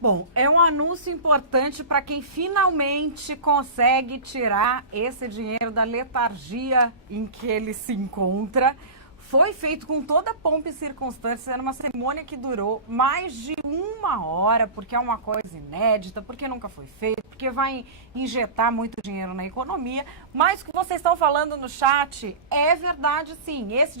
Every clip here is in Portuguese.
Bom, é um anúncio importante para quem finalmente consegue tirar esse dinheiro da letargia em que ele se encontra. Foi feito com toda a pompa e circunstância, era uma cerimônia que durou mais de 1 hora, porque é uma coisa inédita, porque nunca foi feito, porque vai injetar muito dinheiro na economia. Mas o que vocês estão falando no chat é verdade, sim. Esse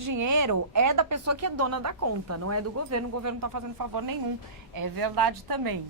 dinheiro é da pessoa que é dona da conta, não é do governo. O governo não está fazendo favor nenhum. É verdade também.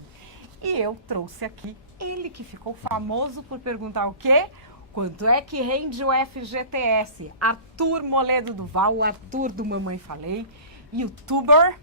E eu trouxe aqui ele que ficou famoso por perguntar o quê? Quanto é que rende o FGTS? Arthur Moledo Duval, o Arthur do Mamãe Falei, youtuber.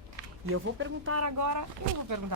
E eu vou perguntar agora,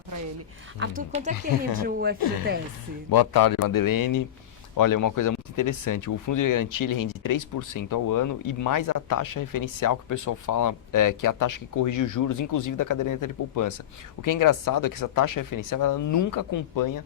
para ele. Arthur, quanto é que rende o FGTS? Boa tarde, Madeleine. Olha, uma coisa muito interessante, o fundo de garantia ele rende 3% ao ano e mais a taxa referencial que o pessoal fala, que é a taxa que corrige os juros, inclusive da caderneta de poupança. O que é engraçado é que essa taxa referencial ela nunca acompanha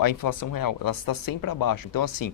a inflação real, ela está sempre abaixo. Então, assim,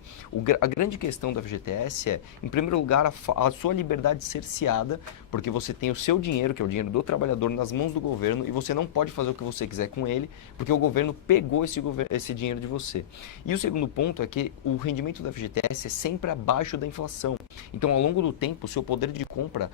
a grande questão do FGTS é, em primeiro lugar, a sua liberdade cerceada, porque você tem o seu dinheiro, que é o dinheiro do trabalhador, nas mãos do governo e você não pode fazer o que você quiser com ele, porque o governo pegou esse dinheiro de você. E o segundo ponto é que o rendimento da FGTS é sempre abaixo da inflação. Então, ao longo do tempo, o seu poder de compra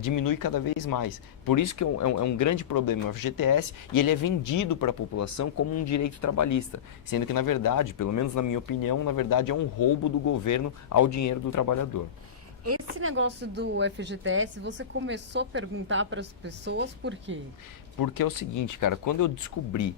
diminui cada vez mais. Por isso que é um grande problema o FGTS e ele é vendido para a população como um direito trabalhista, sendo que, na verdade, pelo menos na minha opinião, na verdade é um roubo do governo ao dinheiro do trabalhador. Esse negócio do FGTS, você começou a perguntar para as pessoas por quê? Porque é o seguinte, cara, quando eu descobri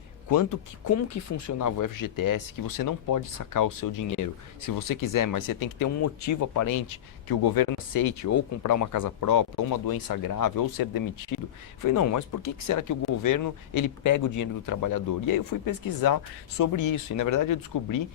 como que funcionava o FGTS, que você não pode sacar o seu dinheiro se você quiser, mas você tem que ter um motivo aparente que o governo aceite, ou comprar uma casa própria, ou uma doença grave, ou ser demitido. Eu falei, não, mas por que será que o governo ele pega o dinheiro do trabalhador? E aí eu fui pesquisar sobre isso, e na verdade eu descobri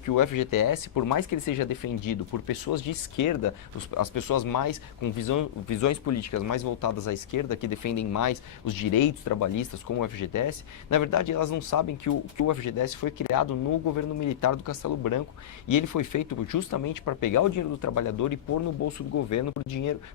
que o FGTS, por mais que ele seja defendido por pessoas de esquerda, as pessoas mais com visões políticas mais voltadas à esquerda, que defendem mais os direitos trabalhistas, como o FGTS, na verdade elas não sabem que o FGTS foi criado no governo militar do Castelo Branco e ele foi feito justamente para pegar o dinheiro do trabalhador e pôr no bolso do governo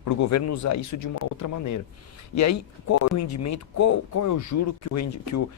para o governo usar isso de uma outra maneira. E aí, qual é o rendimento, qual é o juro,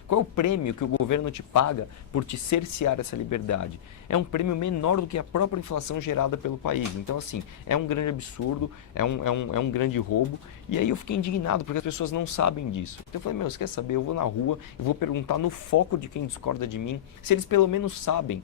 qual é o prêmio que o governo te paga por te cercear essa liberdade? É um prêmio menor do que a própria inflação gerada pelo país. Então, assim, é um grande absurdo, é um grande roubo. E aí eu fiquei indignado, porque as pessoas não sabem disso. Então eu falei, você quer saber? Eu vou na rua, eu vou perguntar no foco de quem discorda de mim, se eles pelo menos sabem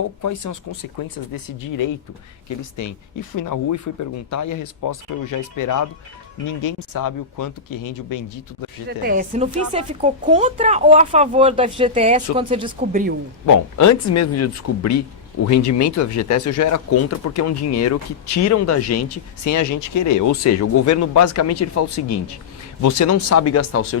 quais são as consequências desse direito que eles têm. E fui na rua e fui perguntar e a resposta foi o já esperado. Ninguém sabe o quanto que rende o bendito do FGTS. No fim, você ficou contra ou a favor do FGTS quando você descobriu? Bom, antes mesmo de eu descobrir o rendimento do FGTS, eu já era contra, porque é um dinheiro que tiram da gente sem a gente querer. Ou seja, o governo basicamente ele fala o seguinte: você não sabe gastar o seu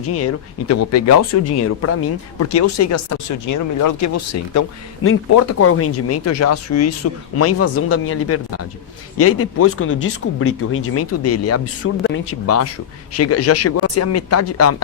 dinheiro, então eu vou pegar o seu dinheiro para mim, porque eu sei gastar o seu dinheiro melhor do que você. Então, não importa qual é o rendimento, eu já acho isso uma invasão da minha liberdade. E aí depois, quando eu descobri que o rendimento dele é absurdamente baixo, já chegou a ser a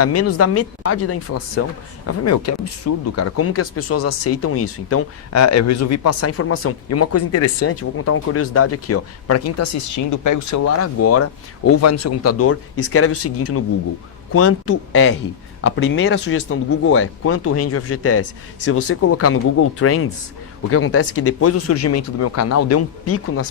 menos da metade da inflação, eu falei, que absurdo, cara, como que as pessoas aceitam isso? Então, eu resolvi passar a informação. E uma coisa interessante, vou contar uma curiosidade aqui, ó. Para quem está assistindo, pega o celular agora, ou vai no seu computador e escreve o seguinte no Google: quanto R? A primeira sugestão do Google é quanto rende o FGTS. Se você colocar no Google Trends, o que acontece é que depois do surgimento do meu canal, deu um pico nas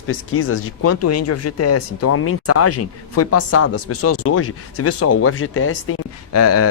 pesquisas de quanto rende o FGTS. Então a mensagem foi passada. As pessoas hoje, você vê só, o FGTS tem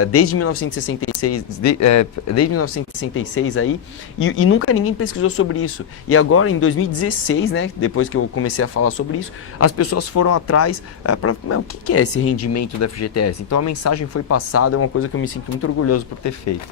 desde 1966 aí, e nunca ninguém pesquisou sobre isso. E agora em 2016, né, depois que eu comecei a falar sobre isso, as pessoas foram atrás para o que é esse rendimento do FGTS. Então a mensagem foi passada, é uma coisa que eu me sinto muito orgulhoso por ter feito.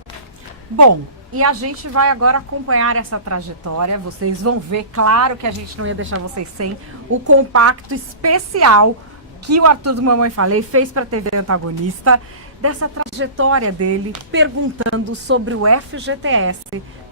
Bom, e a gente vai agora acompanhar essa trajetória. Vocês vão ver, claro que a gente não ia deixar vocês sem o compacto especial que o Arthur do Mamãe Falei fez para a TV Antagonista, dessa trajetória dele, perguntando sobre o FGTS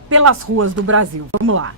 pelas ruas do Brasil. Vamos lá.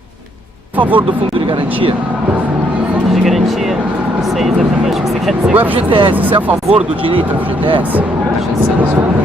A favor do fundo de garantia? Fundo de garantia? Não sei exatamente o que você quer dizer. O FGTS, você é a favor do direito ao FGTS?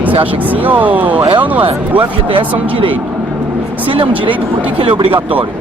Você acha que sim ou é ou não é? O FGTS é um direito. Se ele é um direito, por que ele é obrigatório?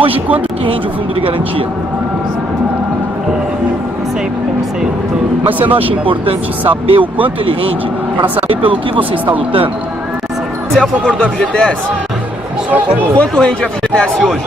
Hoje, quanto que rende o fundo de garantia? Não sei, não sei. Mas você não acha importante saber o quanto ele rende para saber pelo que você está lutando? Você é a favor do FGTS? Sou a favor. Quanto rende o FGTS hoje?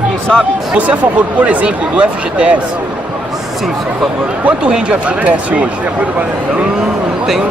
Não sabe? Você é a favor, por exemplo, do FGTS? Sim, sou a favor. Quanto rende o FGTS hoje? Não tenho.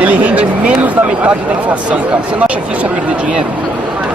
Ele rende menos da metade da inflação, cara. Você não acha que isso é perder dinheiro?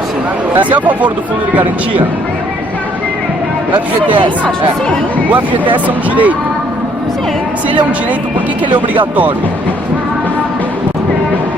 Sim. Você é a favor do fundo de garantia? FGTS. Sim, acho que sim. O FGTS é um direito. Sim. Se ele é um direito, por que ele é obrigatório?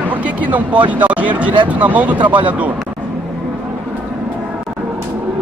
Por que não pode dar o dinheiro direto na mão do trabalhador?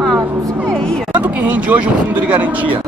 Ah, não sei. Quanto que rende hoje um fundo de garantia?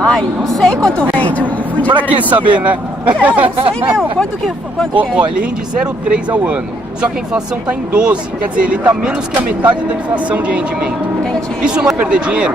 Ai, não sei quanto rende um fundo de Pra que garantia. saber, né? Não sei mesmo. Quanto que é? Ó, ele rende 0,3 ao ano. Só que a inflação tá em 12. Quer dizer, ele tá menos que a metade da inflação de rendimento. Entendi. Isso não é perder dinheiro?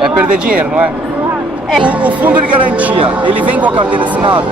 É perder dinheiro, não é? É. O fundo de garantia, ele vem com a carteira assinada?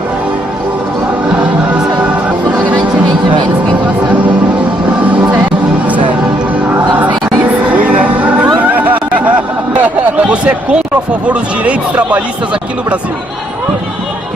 O fundo de garantia rende menos que a inflação. Sério. Não sei disso. Ruim, né? Você é contra ou a favor dos direitos trabalhistas aqui no Brasil?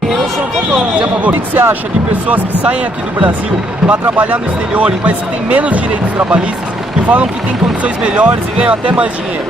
Eu sou a favor. Você é a favor? O que você acha de pessoas que saem aqui do Brasil para trabalhar no exterior, em países que têm menos direitos trabalhistas e falam que têm condições melhores e ganham até mais dinheiro?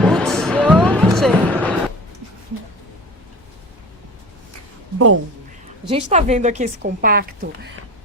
Putz, eu não sei. Bom, a gente está vendo aqui esse compacto.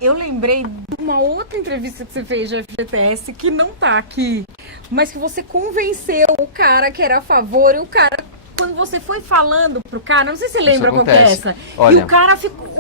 Eu lembrei de uma outra entrevista que você fez de FGTS que não tá aqui, mas que você convenceu o cara que era a favor e o cara, quando você foi falando pro cara, não sei se você lembra qual que é acontece. essa, Olha, e o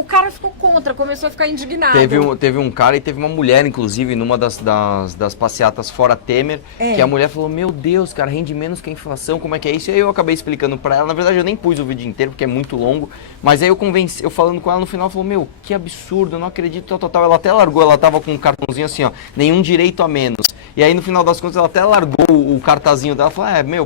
cara ficou contra, começou a ficar indignado. Teve um cara e teve uma mulher, inclusive, numa das passeatas fora Temer, que a mulher falou, meu Deus, cara, rende menos que a inflação, como é que é isso? E aí eu acabei explicando pra ela, na verdade eu nem pus o vídeo inteiro, porque é muito longo, mas aí eu falando com ela no final, falou, meu, que absurdo, eu não acredito, total. Ela até largou, ela tava com um cartãozinho assim, ó, nenhum direito a menos. E aí no final das contas ela até largou o cartazinho dela, falou, meu,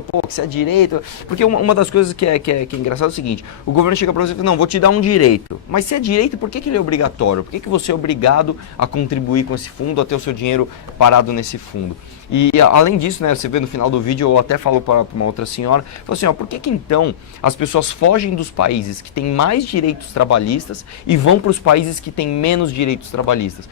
pô, que você é direito, porque uma das coisas que é engraçado é o seguinte, o governo chega pra você e fala, não, vou te dar um direito, mas se é direito, por que ele é obrigatório? Por que você é obrigado a contribuir com esse fundo, a ter o seu dinheiro parado nesse fundo? E além disso, né, você vê no final do vídeo, eu até falo para uma outra senhora, falou assim, ó, por que então as pessoas fogem dos países que têm mais direitos trabalhistas e vão para os países que têm menos direitos trabalhistas?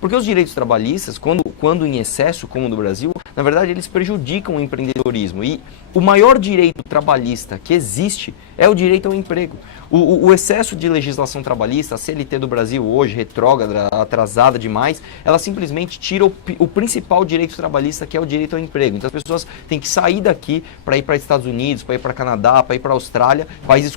Porque os direitos trabalhistas, quando em excesso, como no Brasil, na verdade eles prejudicam o empreendedorismo. E o maior direito trabalhista que existe é o direito ao emprego. O excesso de legislação trabalhista, a CLT do Brasil hoje, retrógrada, atrasada demais, ela simplesmente tira o principal direito trabalhista, que é o direito ao emprego. Então as pessoas têm que sair daqui para ir para Estados Unidos, para ir para Canadá, para ir para Austrália, países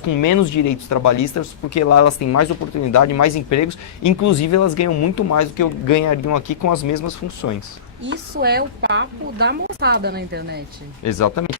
com menos direitos trabalhistas, porque lá elas têm mais oportunidade, mais empregos, inclusive elas ganham muito mais do que ganhariam aqui com as mesmas funções. Isso é o papo da moçada na internet. Exatamente.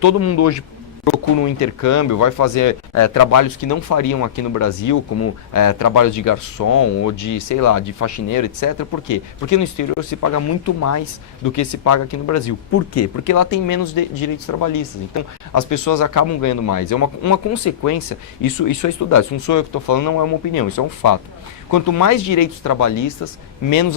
Todo mundo hoje procura um intercâmbio, vai fazer trabalhos que não fariam aqui no Brasil, como trabalhos de garçom ou de, sei lá, de faxineiro, etc. Por quê? Porque no exterior se paga muito mais do que se paga aqui no Brasil. Por quê? Porque lá tem menos direitos trabalhistas. Então, as pessoas acabam ganhando mais. É uma consequência, isso é estudado. Isso não sou eu que estou falando, não é uma opinião, isso é um fato. Quanto mais direitos trabalhistas, menos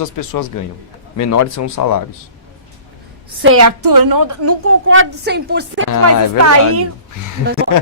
as pessoas ganham. Menores são os salários. Sei, Arthur, não concordo 100%, mas está aí.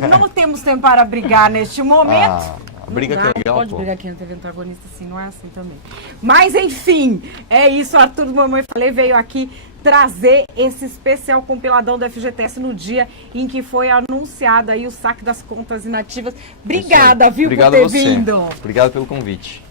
Não temos tempo para brigar neste momento. Briga que é legal, pode pô. brigar aqui no TV Antagonista, assim, não é assim também. Mas, enfim, é isso. Arthur do Mamãe Falei veio aqui trazer esse especial compiladão do FGTS no dia em que foi anunciado aí o saque das contas inativas. Obrigada, viu, Obrigado por ter a você. vindo. Obrigado pelo convite.